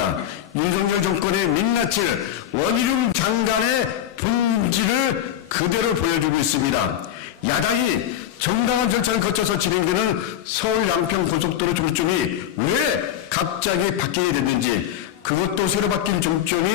있습니다. 윤석열 정권의 민낯을 원희룡 장관의 본질을 그대로 보여주고 있습니다. 야당이 정당한 절차를 거쳐서 진행되는 서울 양평 고속도로 종점이 왜 갑자기 바뀌게 됐는지, 그것도 새로 바뀐 종점이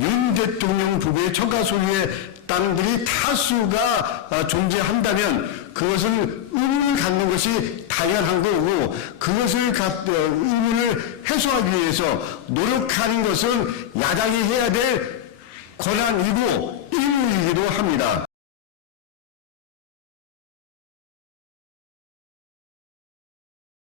윤 대통령 부부의 처가 소유의 땅들이 다수가 존재한다면 그것을 의문을 갖는 것이 당연한 거고, 그것을 의문을 해소하기 위해서 노력하는 것은 야당이 해야 될 권한이고 의무이기도 합니다.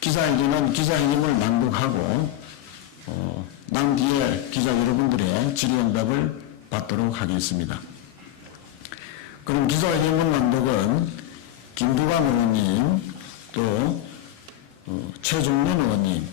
기자회견은 기자회견을 낭독하고 난 뒤에 기자 여러분들의 질의응답을 받도록 하겠습니다. 그럼 기자회견문 낭독은 김두관 의원님, 또 최종년 의원님,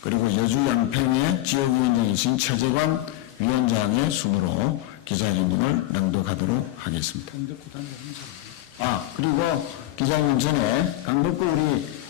그리고 여주 양평의 지역위원장이신 최재관 위원장의 순으로 기자회견문을 낭독하도록 하겠습니다. 그리고 기자회견 전에 강덕구 우리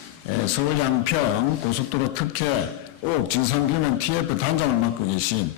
서울 양평 고속도로 특혜 옥 진상규명 TF 단장을 맡고 계신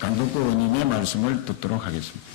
강덕구 의원님의 말씀을 듣도록 하겠습니다.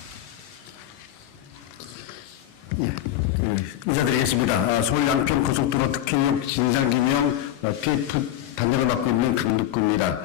인사드리겠습니다. 서울 양평 고속도로 특혜역 진상규명 TF 단장을 맡고 있는 강덕구입니다.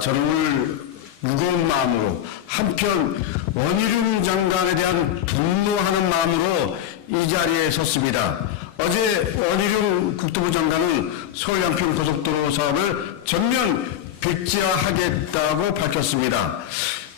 저는 오늘 무거운 마음으로, 한편 원희룡 장관에 대한 분노하는 마음으로 이 자리에 섰습니다. 어제 원희룡 국토부 장관은 서울 양평 고속도로 사업을 전면 백지화하겠다고 밝혔습니다.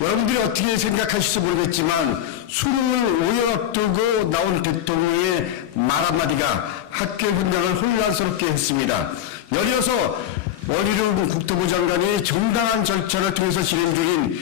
여러분들이 어떻게 생각하실지 모르겠지만 수능을 5년 앞두고 나온 대통령의 말 한마디가 학교 현장을 혼란스럽게 했습니다. 연이어서 원희룡 국토부 장관이 정당한 절차를 통해서 진행 중인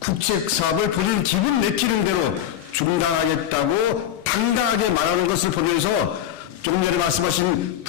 국책 사업을 본인 기분 내키는 대로 중단하겠다고 당당하게 말하는 것을 보면서 좀 전에 말씀하신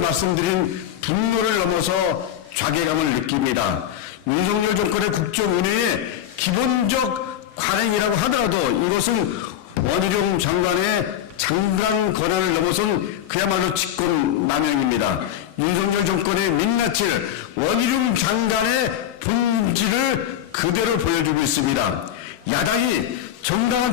말씀드린 분노를 넘어서 자괴감을 느낍니다. 윤석열 정권의 국정 운영의 기본적 관행이라고 하더라도 이것은 원희룡 장관의 장관 권한을 넘어선 그야말로 직권남용입니다. 윤석열 정권의 민낯을 원희룡 장관의 본질을 그대로 보여주고 있습니다. 야당이 정당한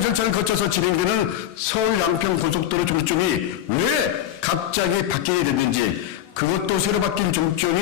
절차를 거쳐서 진행되는 서울 양평 고속도로 종점이 왜 갑자기 바뀌게 됐는지, 그것도 새로 바뀐 종점이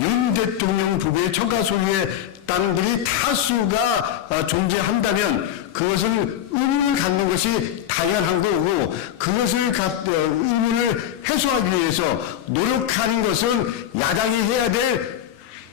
윤 대통령 부부의 처가 소유의 땅들이 다수가 존재한다면 그것을 의문을 갖는 것이 당연한 거고, 그것을 의문을 해소하기 위해서 노력하는 것은 야당이 해야 될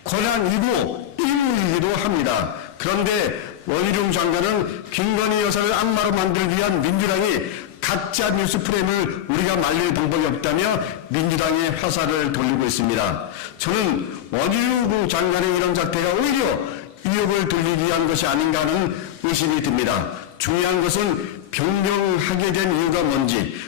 권한이고 의무이기도 합니다. 그런데 원희룡 장관은 김건희 여사를 악마로 만들기 위한 민주당이 가짜 뉴스 프레임을 우리가 말릴 방법이 없다며 민주당의 화살을 돌리고 있습니다. 저는 원희룡 장관의 이런 자태가 오히려 의혹을 돌리기 위한 것이 아닌가 하는 의심이 듭니다. 중요한 것은 변경하게 된 이유가 뭔지,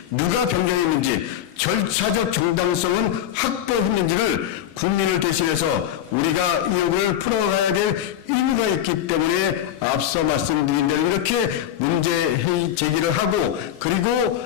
누가 변경했는지, 절차적 정당성은 확보했는지를 국민을 대신해서 우리가 의혹을 풀어가야 될 의무가 있기 때문에 앞서 말씀드린 대로 이렇게 문제 제기를 하고, 그리고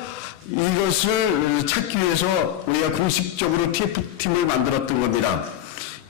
이것을 찾기 위해서 우리가 공식적으로 TF팀을 만들었던 겁니다.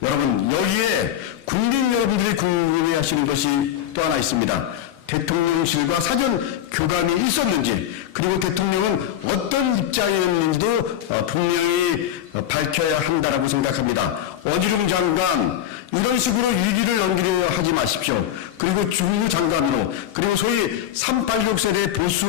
여러분, 여기에 국민 여러분들이 궁금해하시는 것이 또 하나 있습니다. 대통령실과 사전 교감이 있었는지, 그리고 대통령은 어떤 입장이었는지도 분명히 밝혀야 한다라고 생각합니다. 원희룡 장관, 이런 식으로 위기를 넘기려 하지 마십시오. 그리고 주무장관으로, 그리고 소위 386 세대 보수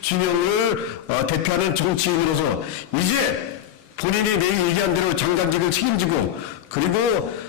진영을 대표하는 정치인으로서 이제 본인이 내일 얘기한 대로 장관직을 책임지고, 그리고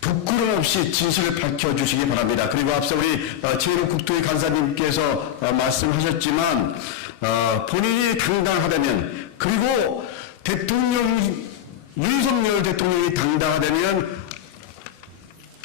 부끄럼 없이 진실을 밝혀주시기 바랍니다. 그리고 앞서 우리 최일호 국토위 간사님께서 말씀하셨지만 본인이 당당하다면, 그리고 윤석열 대통령이 당당하다면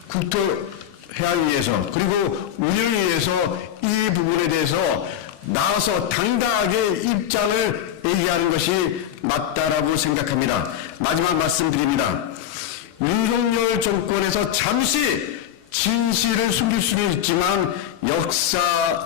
국토해양위에서 그리고 운영위에서 이 부분에 대해서 나와서 당당하게 입장을 얘기하는 것이 맞다라고 생각합니다. 마지막 말씀드립니다. 윤석열 정권에서 잠시 진실을 숨길 수는 있지만 역사는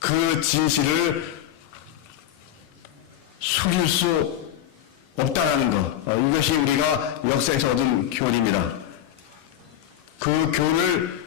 그 진실을 숨길 수 없다라는 것, 이것이 우리가 역사에서 얻은 교훈입니다. 그 교훈을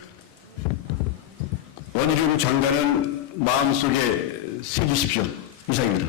원희룡 장관은 마음속에 새기십시오. 이상입니다.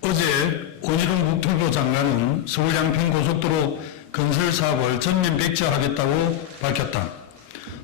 어제 원희룡 국토부 장관은 서울 양평 고속도로 건설 사업을 전면 백지화하겠다고 밝혔다.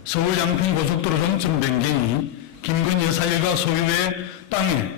서울 양평 고속도로 종점 변경이 김건희 여사 일가 소유의 땅에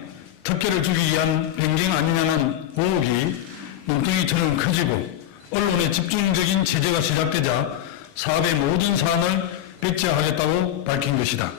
특혜를 주기 위한 변경 아니냐는 의혹이 눈덩이처럼 커지고 언론의 집중적인 취재가 시작되자 사업의 모든 사안을 백지화하겠다고 밝힌 것이다.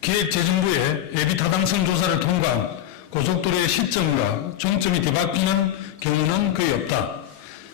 기획재정부의 예비타당성 조사를 통과한 고속도로의 시점과 종점이 뒤바뀌는 경우는 거의 없다.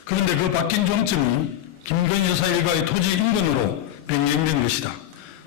그런데 그 바뀐 종점이 김건희 여사 일가의 토지 인근으로 변경된 것이다.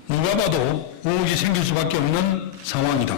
누가 봐도 의혹이 생길 수밖에 없는 상황이다.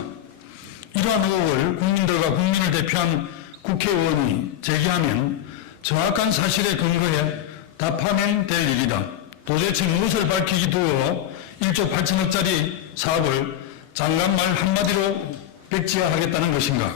이러한 의혹을 국민들과 국민을 대표한 국회의원이 제기하면 정확한 사실에 근거해 답하면 될 일이다. 도대체 무엇을 밝히기도 어려워 1조 8천억짜리 사업을 장관 말 한마디로 백지화하겠다는 것인가?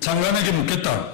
장관에게 묻겠다.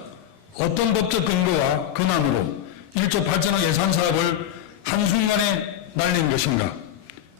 어떤 법적 근거와 근한으로 1조 8천억 예산 사업을 한순간에 날린 것인가?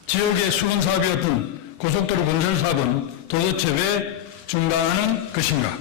지역의 수건 사업이었던 고속도로 건설 사업은 도대체 왜 중단하는 것인가?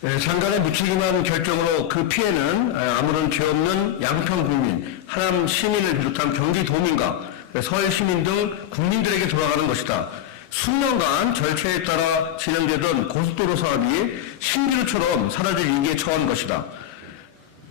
장관의 무책임한 결정으로 그 피해는 아무런 죄 없는 양평 국민, 하남 시민을 비롯한 경기도민과 서울 시민 등 국민들에게 돌아가는 것이다. 수년간 절차에 따라 진행되던 고속도로 사업이 신기루처럼 사라질 위기에 처한 것이다.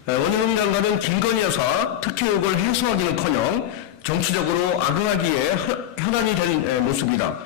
원희룡 장관은 김건희 여사 특혜 의혹을 해소하기는커녕 정치적으로 악용하기에 현안이 된 모습이다.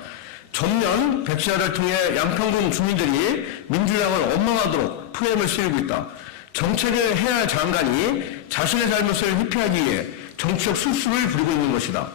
전면 백지화를 통해 양평군 주민들이 민주당을 원망하도록 프레임을 씌우고 있다. 정책을 해야 할 장관이 자신의 잘못을 회피하기 위해 정치적 술수를 부리고 있는 것이다.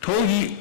더욱이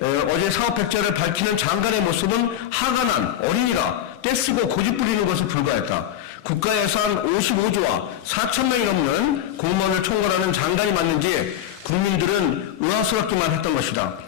어제 사업 백지화를 밝히는 장관의 모습은 화가 난 어린이가 떼쓰고 고집 부리는 것에 불과했다. 국가 예산 55조와 4천명이 넘는 공무원을 총괄하는 장관이 맞는지 국민들은 의아스럽기만 했던 것이다.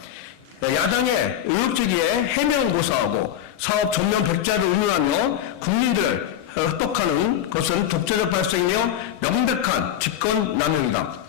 야당의 의혹제기에 해명고사하고 사업 전면 백지화를 운운하며 국민들을 협박하는 것은 독재적 발상이며 명백한 직권남용이다.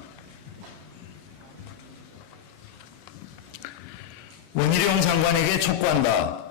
원희룡 장관에게 촉구한다.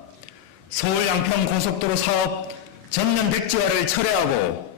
서울 양평 고속도로 사업 전면 백지화를 철회하고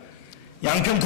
양평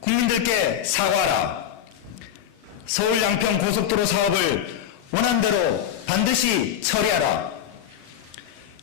국민들께 사과하라. 서울 양평 고속도로 사업을 원한대로 반드시 처리하라.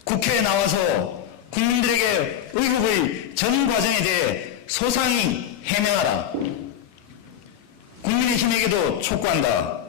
국회에 나와서 국민들에게 의혹의 전 과정에 대해 소상히 해명하라. 국민의힘에게도 촉구한다.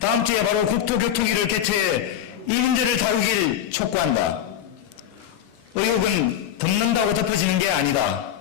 다음 주에 바로 국토교통위를 개최해 이 문제를 다루길 촉구한다. 의혹은 덮는다고 덮어지는 게 아니다.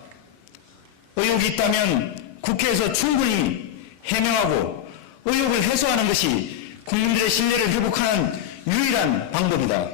의혹이 있다면 국회에서 충분히 해명하고 의혹을 해소하는 것이 국민들의 신뢰를 회복하는 유일한 방법이다.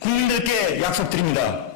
국민들께 약속드립니다.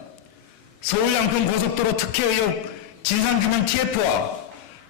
서울 양평 고속도로 특혜 의혹 진상규명 TF와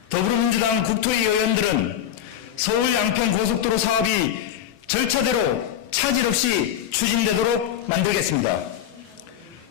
더불어민주당 국토위 의원들은 서울 양평 고속도로 사업이 절차대로 차질 없이 추진되도록 만들겠습니다.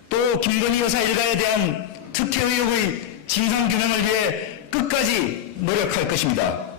또 김건희 여사 일가에 대한 특혜 의혹의 진상규명을 위해 끝까지 노력할 것입니다.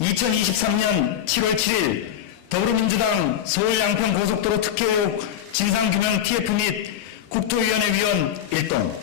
2023년 7월 7일 더불어민주당 서울 양평 고속도로 특혜 의혹 진상규명 TF 및 국토위원회 위원 1동.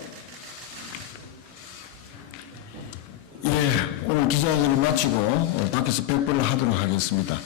예, 오늘 기자회견을 마치고 밖에서 백벌을 하도록 하겠습니다.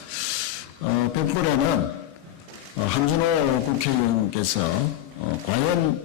백벌에는 한준호 국회의원께서 과연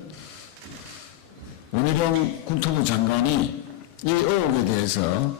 원희룡 국토부 장관이 이 의혹에 대해서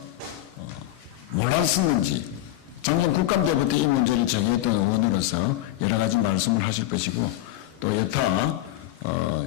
몰랐었는지 작년 국감 때부터 이 문제를 제기했던 의원으로서 여러 가지 말씀을 하실 것이고 또 여타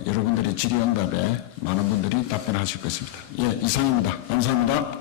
여러분들의 질의응답에 많은 분들이 답변하실 것입니다. 예, 이상입니다. 감사합니다.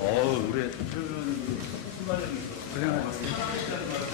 우리 고생하셨습니다.